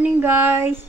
morning guys!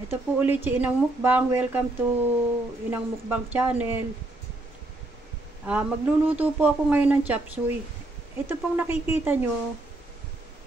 Ito po ulit si Inang Mukbang. Welcome to Inang Mukbang channel. Magluluto po ako ngayon ng chop suey. Ito pong nakikita nyo,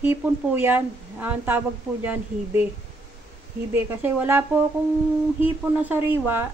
hipon po yan. Ang tawag po dyan, hibe. Hibe kasi wala po akong hipon na sariwa.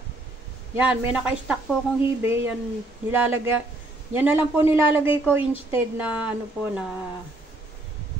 Yan, may naka-stack po akong hibe. Yan, yan na lang po nilalagay ko instead na na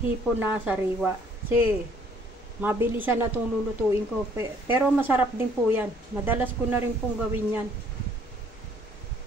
hipon na sariwa. Kasi mabilisan na itong lulutuin ko. Pero masarap din po yan. Madalas ko na rin pong gawin yan.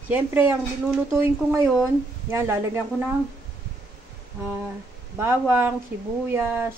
Siyempre, ang lulutuin ko ngayon, yan, lalagyan ko ng bawang, sibuyas,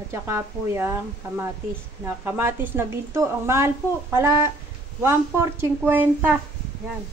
at saka po yung kamatis. Kamatis na ginto. Ang mahal po. Pala, 1,450. Yan.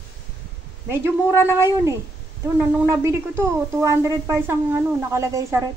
Medyo mura na ngayon eh. Ito, nung nabili ko to, 200 pa isang nakalagay sa rep.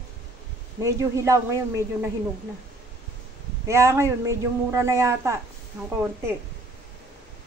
Medyo hilaw ngayon, medyo nahinog na. Kaya ngayon, medyo mura na yata ng konti.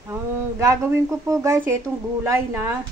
Ang gagawin ko po guys, itong gulay na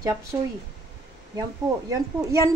chop suey. Yan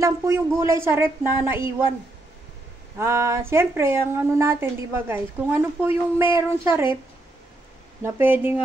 lang po yung gulay sa rep na naiwan. Siyempre, ang natin, di ba guys, kung ano po yung meron sa rep na pwedeng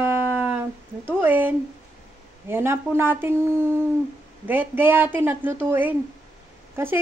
lutuin, yan na po natin gayat-gayatin at lutuin. Kasi,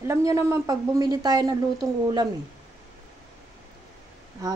alam nyo naman, pag bumili tayo ng lutong ulam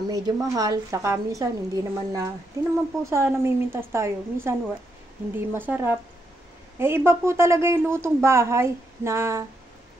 medyo mahal, saka minsan hindi naman po sa namimintas tayo, minsan hindi masarap. Iba po talaga yung lutong bahay na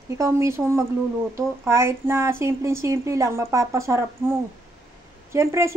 ikaw mismo magluluto, kahit na simple-simple lang, mapapasarap mo. Siyempre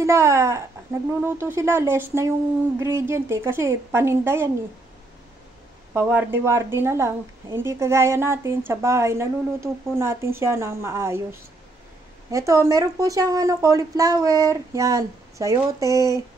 nagluluto sila, less na yung ingredient kasi paninda yan pawardi-wardi na lang. Hindi kagaya natin sa bahay, naluluto po natin siya ng maayos. Ito, meron po siyang cauliflower, yan, sayote,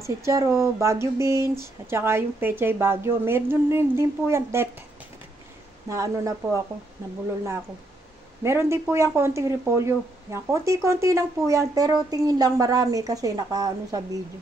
sitsaro, Baguio beans, at saka yung pechay Baguio. Meron din po yan, na po ako, nabulol na ako. Meron din po yan konting repolyo. Yan, konti-konti lang po yan, pero tingin lang marami kasi sa video.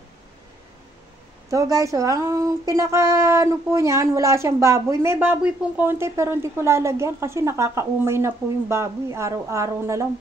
So guys, ang pinaka po niyan, wala siyang baboy. May baboy pong konti pero hindi ko lalagyan kasi nakakaumay na po yung baboy. Araw-araw na lang.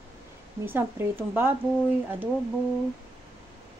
Minsan pritong baboy, adobo.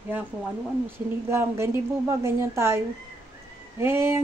Yan, kung ano-ano, sinigang. Gandi po ba? Ganyan tayo.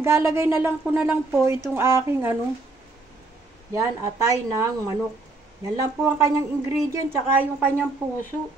Galagay na lang ko na lang po itong aking yan, atay ng manok. Yan lang po ang kanyang ingredient, tsaka yung kanyang puso.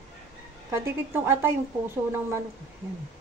Kadikit tong atay, yung puso ng manok. Yan.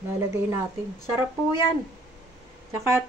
Lalagay natin. Sarap po yan. Tsaka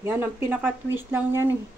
yan ang pinaka-twist lang yan.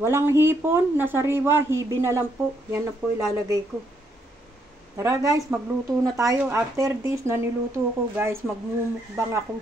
Walang hipon na sariwa, hibi na lang po. Yan na po ilalagay ko. Tara guys, magluto na tayo. After this, na niluto ko guys, magmumukbang ako.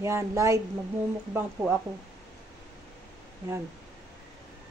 Yan, live, magmumukbang po ako. Yan.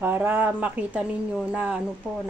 Para makita ninyo na kung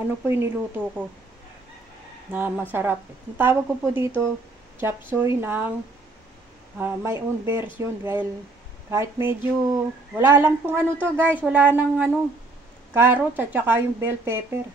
ano po yung niluto ko na masarap. Ang tawag ko po dito, chop suey ng my own version. Dahil kahit medyo, wala lang pong to guys, wala nang carrot at saka yung bell pepper.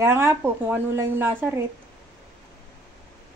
Kaya nga po, kung ano lang yung nasa rep,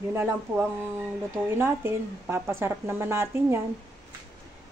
yun na lang po ang lutuin natin. Papasarap naman natin yan.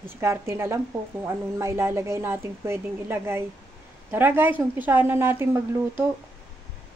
Diskarte na lang po kung ano may lalagay natin pwedeng ilagay. Tara guys, umpisa na natin magluto.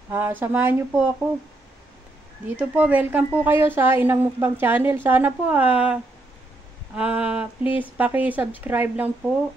Samahan nyo po ako. Dito po, welcome po kayo sa Inang Mukbang channel. Sana po, please, paki-subscribe lang po.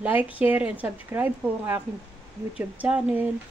Like, share, and subscribe po ang aking YouTube channel.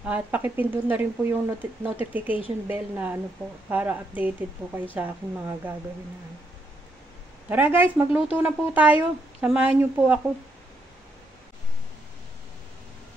At pakipindot na rin po yung notification bell na para updated po kayo sa aking mga gagawin na. Tara guys, magluto na po tayo. Samahan nyo po ako.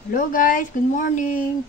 Hello guys, good morning.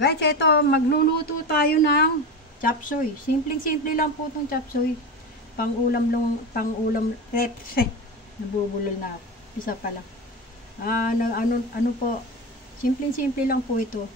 Guys, ito, magluluto tayo ng chop suey. Simpleng-simple lang po itong chop suey. Pang-ulam, nabubulol na ako. Isa pa lang. Po, simpleng-simple lang po ito.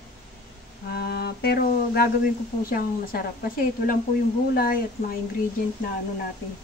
Pero gagawin ko po siyang masarap. Kasi ito lang po yung gulay at mga ingredient na natin.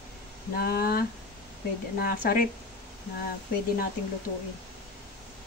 Na sa rep, na pwede nating lutuin.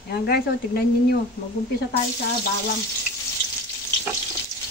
Yan guys, tignan niyo. Mag-umpisa tayo sa bawang.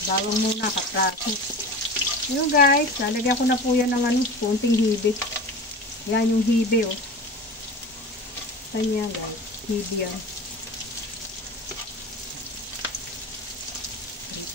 Bawang muna, kapraso. Yun guys, lalagyan ko na po yan ng konting hibe. Yan yung hibe Yan guys, hibe yan.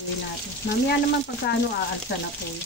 Lagay natin. Mamaya naman pagka aalsa na po yun.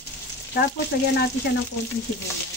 Tapos lagyan natin siya ng konting sibuyas.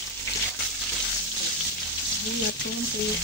Sibuyas, konti.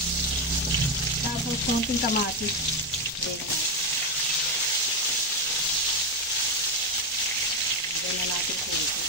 Tapos konting kamatis. Lagyan natin. Lagyan na natin konti.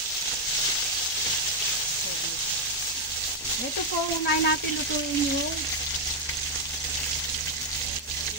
Ito po, unahin natin lutuin yung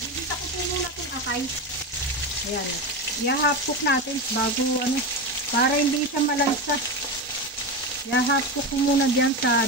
igisa ko po muna itong akay. Ayan. I-half cook natin bago para hindi siya malansa. I-half cook ko muna diyan sa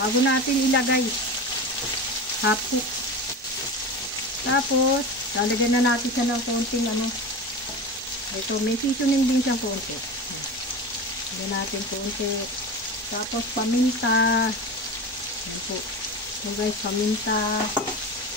bago natin ilagay. Half cook. Tapos, lalagyan na natin siya ng konting ito, may seasoning din siyang konti. Lagyan natin konti. Tapos, paminta. Ayan po. So guys, paminta.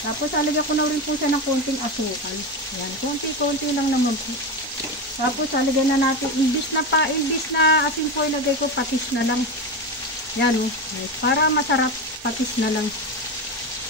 Tapos, alagyan ko na rin po siya ng konting asukal. Ayan, konti-konti lang naman po. Tapos, alagyan na natin, imbis na asin po ilagay ko, patis na lang. Yan o. Nice. Para masarap, patis na lang.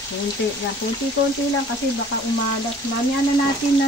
Konti. Yan, konti-konti lang kasi baka umalat. Mamaya na natin,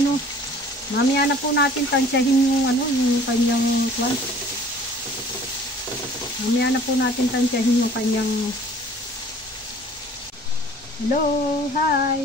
mamaya na po natin tansyahin yung, yung kanyang, mamaya na po natin tansyahin yung kanyang, hello, hi.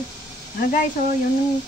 Guys, yung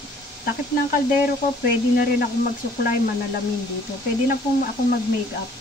takip ng kaldero ko, pwede na rin ako magsuklay, manalamin dito. Pwede na po ako mag-makeup.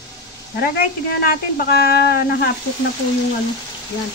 Tara guys, tignan natin, baka nahapot na po yung yan.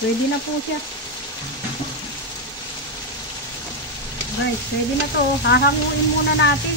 Pwede na po siya. Guys, pwede na to. Hahanguin muna natin.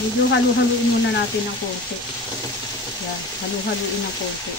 Medyo halu-haluin muna natin ng konti. Yan, halu-haluin ng konti.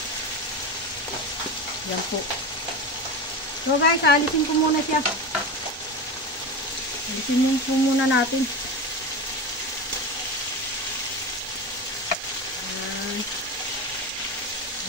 Yan po. So guys, alisin ko muna siya. Alisin po muna natin. Ayan.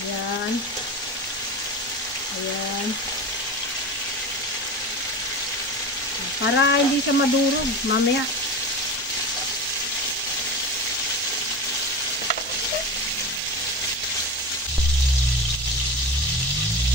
Ayan. Ayan. Para hindi siya madurog mamaya.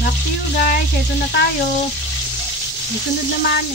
Back to you guys. Ito na tayo. Susunod naman.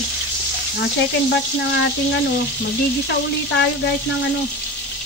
Second batch ng ating magigisa uli tayo guys ng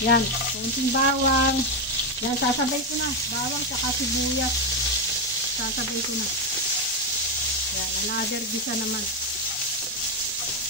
yan. Konting bawang. Yan, sasabay ko na. Bawang saka sibuyas. Sasabay ko na. Yan, another gisa naman.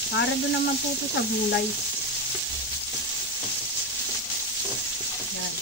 Para doon naman po ito sa gulay. Yan.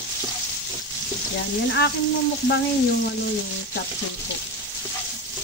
Yan, yan aking mumukbangin yung yung chop suey po.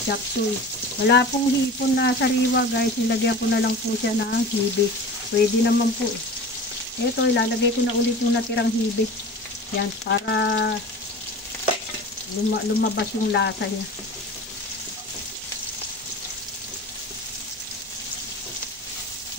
Chop suey. Wala pong hipon na sariwa guys. Nilagyan ko na lang po siya ng hibe. Pwede naman po. Ito, ilalagay ko na ulit yung natirang hibe. Yan, para lumabas yung lasa niya.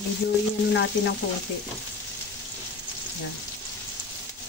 Medyo natin ng konti. Yan.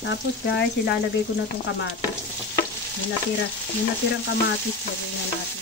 Tapos guys, ilalagay ko na itong kamatis. Yung natirang kamatis, lagay na natin.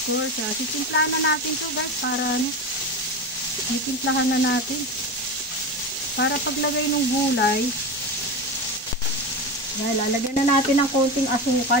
Of course, sisimplahan na natin ito guys, para sisimplahan na natin. Para paglagay ng gulay, yan, lalagyan na natin ng konting asukal.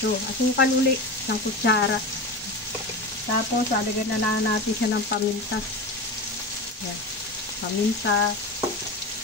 So, asukal uli, isang kutsara. Tapos, lalagyan na natin siya ng paminta. Yan, paminta.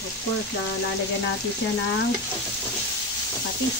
Of course, lalagyan natin siya ng patis.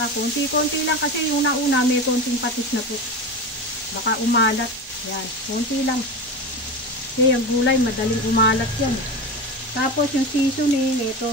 Konti-konti lang kasi yung nauna may konting patis na po. Baka umalat. Yan, konti lang. Kasi yung gulay, madaling umalat yan. Tapos, yung seasoning, ito.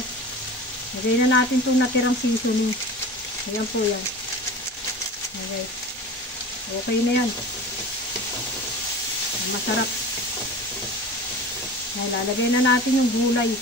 Lagay na natin itong natirang seasoning. Ayan po yan. Okay. Okay na yan. Masarap. Lalagay na natin yung gulay.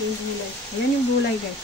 Yung gulay. Ayan yung gulay guys.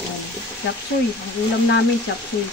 Ayan. Chop suey. Ang ulam namin chop suey.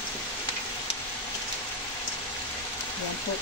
Ayan po.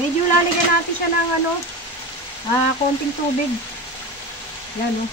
Medyo lalagyan natin siya ng konting tubig. Yan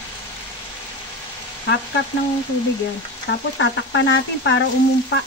half cup ng tubig yan. Tapos tatakpan natin para umumpa.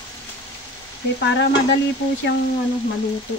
Okay, para madali po siyang maluto.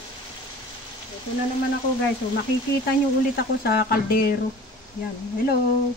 Ito na naman ako guys. Makikita nyo ulit ako sa kaldero. Yan, hello.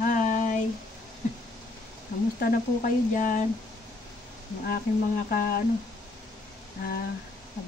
Hi. Kamusta na po kayo dyan? Yung aking mga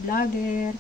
vlogger.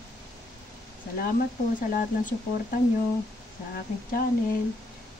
Salamat po sa lahat ng suporta nyo sa aking channel.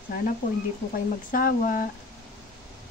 Sana po hindi po kayo magsawa.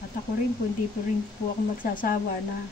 At ako rin po, hindi po rin po ako magsasawa na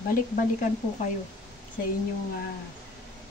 balik-balikan po kayo sa inyong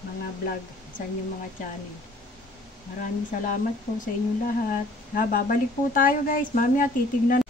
mga vlog, sa inyong mga channel. Maraming salamat po sa inyong lahat. Babalik po tayo guys. Mamaya titignan.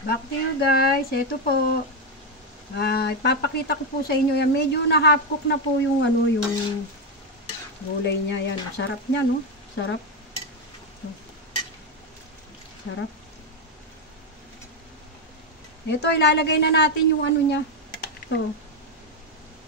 Back to you guys. Ito po. Ipapakita ko po sa inyo. Yan, medyo na half cook na po yung yung gulay niya. Yan. Sarap niya, no? Sarap. Sarap. Ito, ilalagay na natin yung niya. Ito.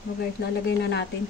So guys, lalagay na natin.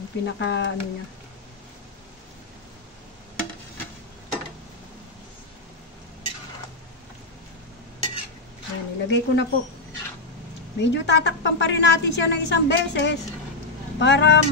Yung pinaka niya. Ayan, ilagay ko na po. Medyo tatakpan pa rin natin siya ng isang beses para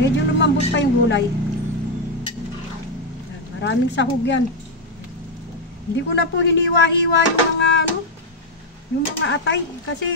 medyo lumambot pa yung gulay. Ayan, maraming sahog yan. Hindi ko na po hiniwa-hiwa yung mga atay kasi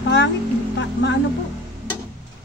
pangit, maano po,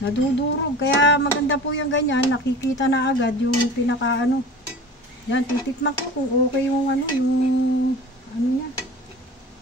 nadudurog. Kaya maganda po yung ganyan, nakikita na agad yung pinaka yan, titikman ko kung okay yung niya.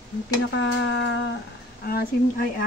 Yung pinaka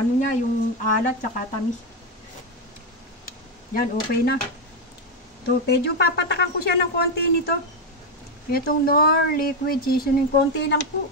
niya, yung alat tsaka tamis. Yan, okay na. To, medyo papatakan ko siya ng konti nito. Itong Knorr liquid seasoning, konti lang po.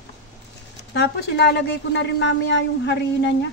Tapos ilalagay ko na rin mamaya yung harina niya.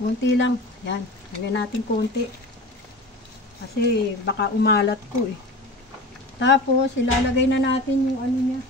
Konti lang. Yan, lagyan natin konti. Kasi baka umalat ko eh. Tapos ilalagay na natin yung niya.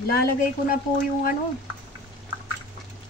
Ilalagay ko na po yung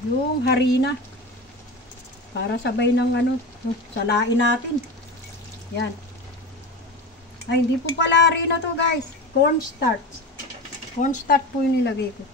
yung harina. Para sabay ng salain natin. Yan. Ay, hindi po pala harina to guys. Cornstarch. Cornstarch po yung nilagay ko.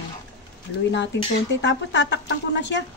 Yan. Haluin natin konti. Tapos tatakpan ko na siya.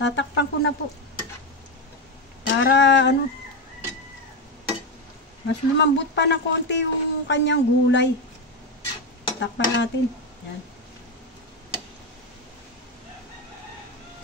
Tatakpan ko na po. Para mas lumambot pa na konti yung kanyang gulay. Takpan natin. Yan.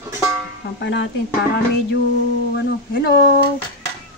Takpan pa natin para medyo hello.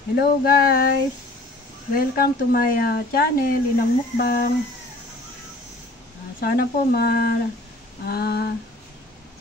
Hello guys. Welcome to my channel, Inang Mukbang. Sana po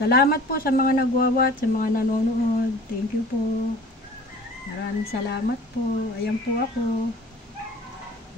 salamat po sa mga nagwawat, sa mga nanonood. Thank you po. Maraming salamat po. Ayan po ako.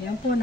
Ayan po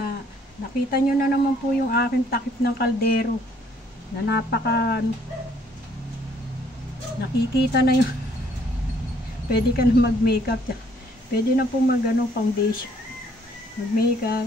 nakita nyo na naman po yung aking takip ng kaldero na nakikita na yung pwede ka na mag makeup, pwede na po mag foundation, mag makeup,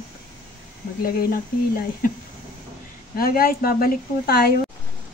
maglagay ng kilay. Guys, babalik po tayo.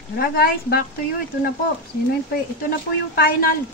Tara guys, back to you. Ito na po, ito na po yung final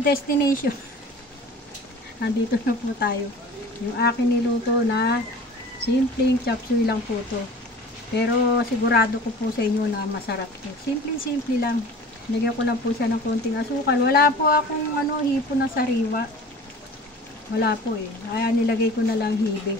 destination. Nandito na po tayo. Yung akin niluto na simpleng chop suey lang po to. Pero sigurado ko po sa inyo na masarap to. Simple lang. Nilagyan ko lang po siya ng konting asukal. Wala po akong hipon na sariwa. Wala po eh. Kaya nilagay ko na lang hibe.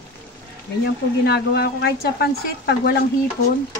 Ganyan po ginagawa ko kahit sa pansit. Pag walang hipon,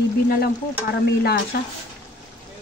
hibe na lang po para may lasa.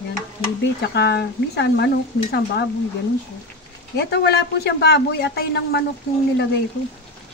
Yan, hibe. Tsaka minsan manok, minsan baboy. Ganun po. Ito wala po siyang baboy, atay ng manok yung nilagay ko.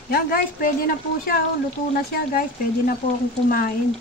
Yan guys, pwede na po siya. Luto na siya guys. Pwede na po akong kumain.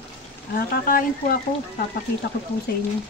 Kakain po ako. Papakita ko po sa inyo.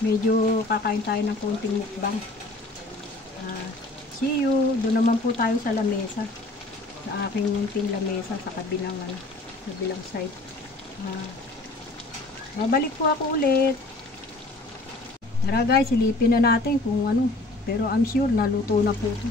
Medyo kakain tayo ng konting mukbang. See you. Doon naman po tayo sa lamesa. Sa aking munting lamesa sa kabilang side. Babalik po ako ulit. Tara guys, silipin na natin kung pero I'm sure naluto na po ito.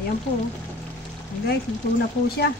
Ayan po. Ayan guys, luto na po siya.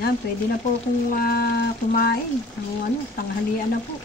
Ayan, pwede na po kung kumain. Tanghalian na po.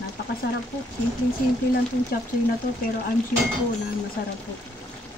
Napakasarap po. Simple lang itong chop suey na to. Pero I'm sure po na masarap po.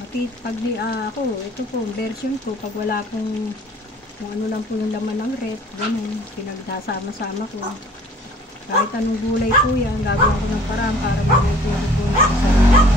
Pag ito po, version ko, pag wala pong kung ano lang po yung laman ng rep, ganun, pinagdasama-sama ko. Kahit anong gulay po yan, gagawin ko ng paraan para maluto po na sa ayan,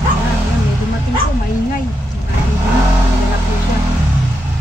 ayan, may dumating po, maingay. Wala po siya.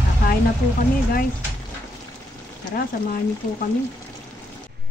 Kakain na po kami guys. Tara, samahan niyo po kami.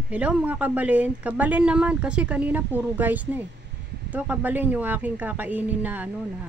Hello mga kabalin. Kabalin naman kasi kanina puro guys na eh. Ito kabalin yung aking kakainin na ano na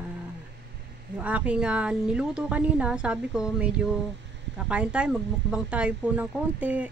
yung aking niluto kanina. Sabi ko medyo kakain tayo, magmukbang tayo po ng konti.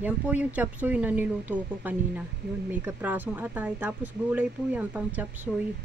Yan po yung chop suey na niluto ko kanina. Yun, may kaprasong atay. Tapos gulay po yan, pang chop suey.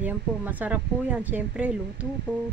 Ayan po, masarap po yan. Siyempre, luto ko.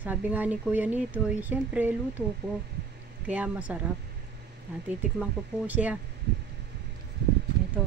Sabi nga ni Kuya Nitoy, siyempre, luto ko. Kaya masarap. Titikman ko po siya. Ito.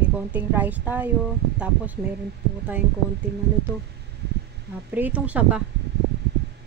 May konting rice tayo. Tapos, meron po tayong konting ano to. Pritong saba.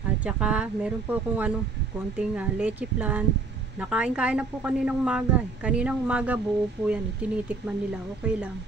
At saka, meron po akong konting leche flan. Nakain-kain na po kaninang umaga. Kaninang umaga buo po yan. Tinitikman nila. Okay lang.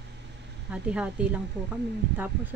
Hati-hati lang po kami. Tapos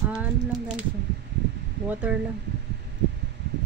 ano lang guys. Water lang.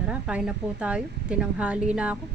Tara, kain na po tayo. Tinanghali na ako.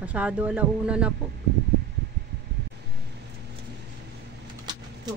Pasado 1:00 na po. Ito.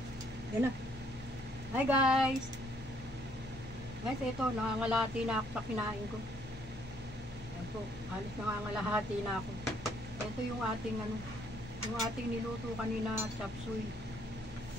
Yan na. Hi guys. Guys, ito. Nangangalahati na ako sa kinain ko. Po, halos nangangalahati na ako. Ito yung ating yung ating niluto kanina chop suey.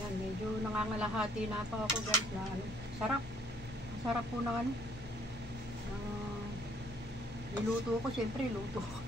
Yan, medyo nangangalahati na pa ako guys na sarap. Sarap po ng niluto ko, syempre luto ko.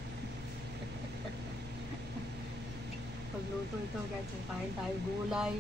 Pagluto ito guys, kain tayo gulay.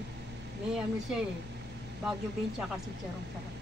May siya eh, Baguio bean tsaka chicharong sarap.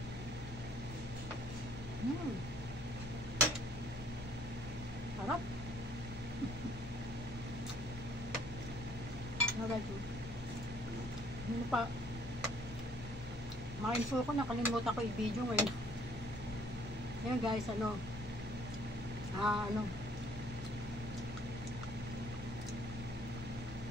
Sarap. Alright. Ano pa? Mindful ko, nakalimutan ko i-video ngayon. Ayan guys, ano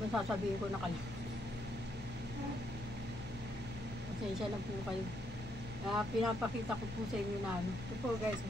ba sasabihin ko, nakalimutan. Pasensya lang po kayo. Pinapakita ko po sa inyo na ito po guys,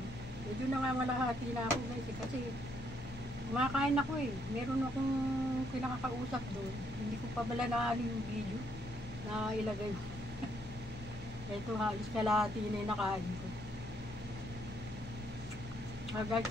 medyo nangangalahati na ako guys kasi kumakain ako eh. Meron akong pinakakausap doon, hindi ko pa bala naaling yung video na ilagay. Ito halos kalahati na yung nakain ko. Guys,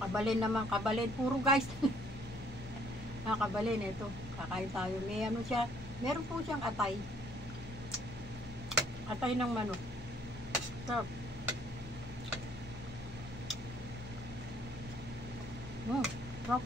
kabalin naman, kabalin puro guys. Kabalin, ito kakain tayo. May siya, meron po siyang atay ng manok. Sarap. Sarap.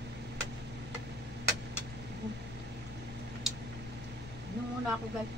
Ano muna ako guys.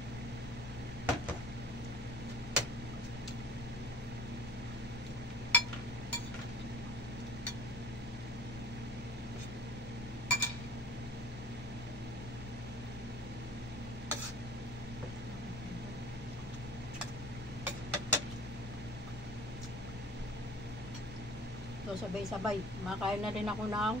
So sabay-sabay, makain na rin ako ng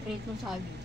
pritong saging.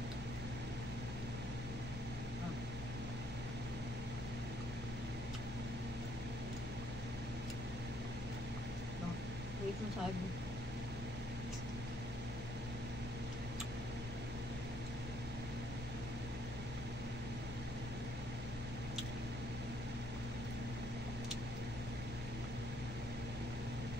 Pritong saging.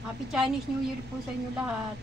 Happy Chinese New Year po sa inyo lahat.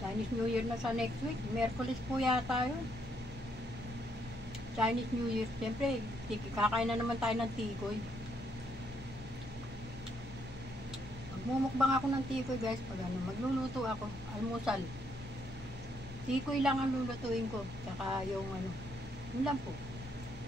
Chinese New Year na sa next week. Merkulis po yata yun. Chinese New Year. Siyempre, kakain na naman tayo ng tikoy. Magmumukbang ako ng tikoy guys. Pag magluluto ako, almusal. Tikoy lang ang lulutuin ko. Tsaka yung yun lang po.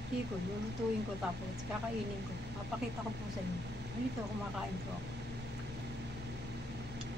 Tikoy, lulutuin ko tapos kakainin ko. Papakita ko po sa inyo. Dito, kumakain ko ako.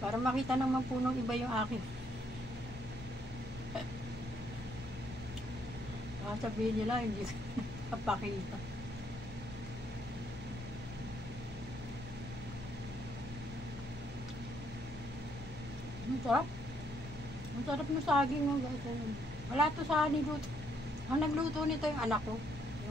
Para makita naman po nung iba yung akin. Sabihin nila, hindi napakita. Ang sarap. Ang sarap ng saging mo guys. Wala to sa niluto. Ang nagluto nito yung anak ko.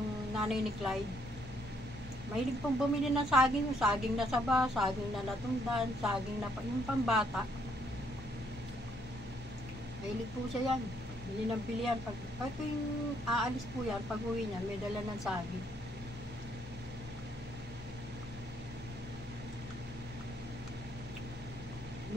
Yung nanay ni Clyde. Mahilig pong bumili ng saging, yung saging na saba, saging na natundan, saging na yung pambata. Mahilig po siya yan. Bili ng bili yan. Pag yung aalis po yan, pag uwi niya, may dala ng saging.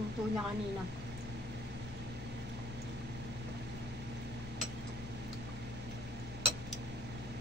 Luto niya kanina.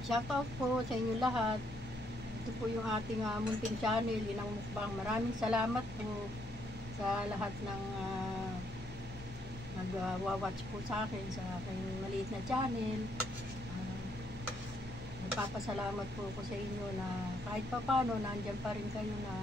Shoutout po sa inyo lahat. Ito po yung ating munting channel, Inang Mukbang. Maraming salamat po sa lahat ng nag-watch po sa akin sa aking maliit na channel. Nagpapasalamat po ako sa inyo na kahit pa paano nandyan pa rin kayo na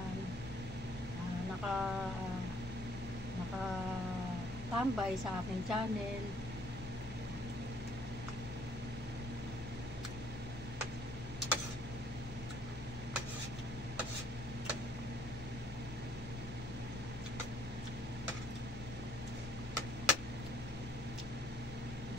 nakatambay sa aking channel.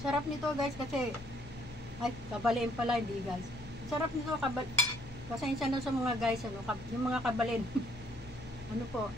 Sarap nito guys kasi ay kabalin pala, hindi guys. Sarap nito pasensya na sa mga guys yung mga kabalin. Ano po,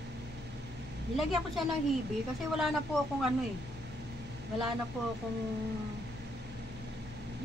nilagyan ko siya ng hibi kasi wala na po akong wala na po akong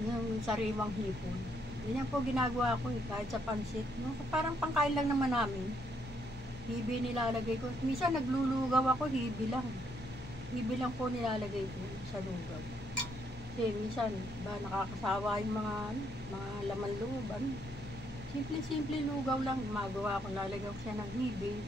yung sariwang hipon. Ganyan po ginagawa ko kahit sa pansit, no? Parang pangkain lang naman namin. Hibi nilalagay ko. Minsan naglulugaw ako, hibi lang po nilalagay ko sa lugaw. Kasi minsan ba nakakasawa yung mga laman loob. Simple lugaw lang gumagawa ko, lalagyan ko siya ng hibi.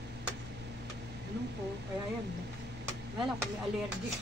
Ano po, kaya yan. Wala ko may allergic.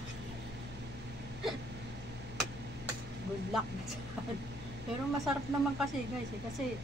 Good luck na saan. Pero masarap naman kasi guys, kasi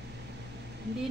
hindi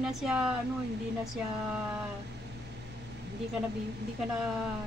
ka na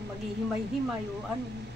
maghihimay-himay o ano.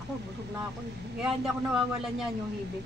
Ako, busog na ako. Kaya hindi ako nawawalan yan yung hibig.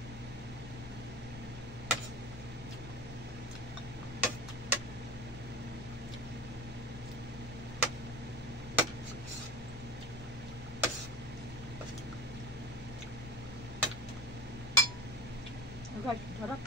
Agad, sarap.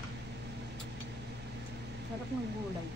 Sarap ng gulay.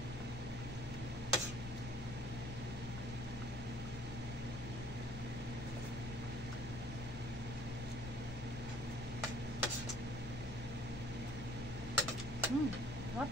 Sarap.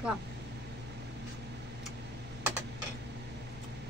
Ika.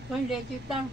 Ito yung legit lang.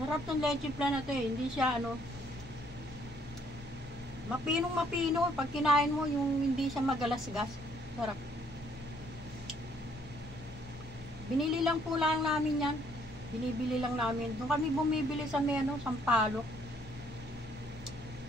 Sarap tong leche plan na to hindi siya mapinong-mapino. Pag kinain mo yung hindi siya magalasgas. Sarap. Binili lang po lang namin yan. Binibili lang namin. Doon kami bumibili sa Sampalok.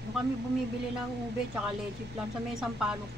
Doon kami bumibili ng ube tsaka leche plan sa Sampalok.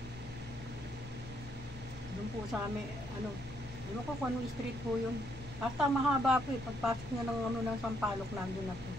Doon po sa amin, ko kung anong street po yun. Basta mahaba po pagpasok niya ng Sampalok, nandun na po.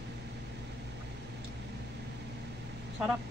Sarap.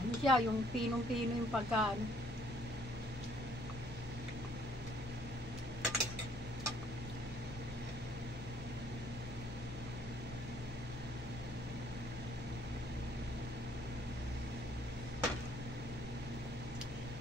Ano siya, yung pinong-pino yung pagkaan.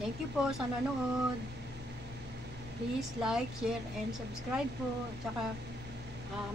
Thank you po sa nanood. Please like, share, and subscribe po. At saka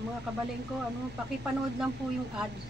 mga kabaling ko, pakipanood lang po yung ads.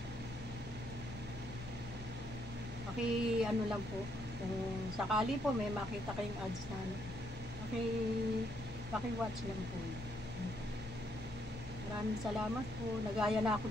Lang po. Kung sakali po may makita kayong ads na paki-watch lang po. Maraming salamat po. Nagaya na ako.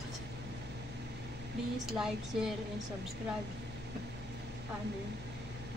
Please like, share, and subscribe.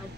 At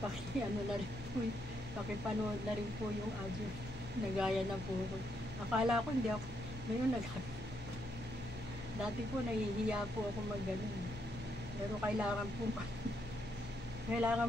pakipanood na rin po yung audio. Nagaya na po ako. Akala ko hindi ako. Ngayon dati po nahihiya po ako mag-ganun. Pero kailangan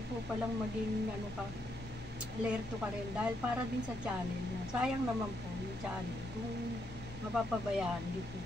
po palang maging alerto ka rin. Dahil para din sa channel. Sayang naman po yung channel. Kung mapapabayaan, hindi po.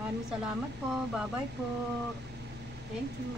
Maraming salamat po. Bye-bye po. Thank you.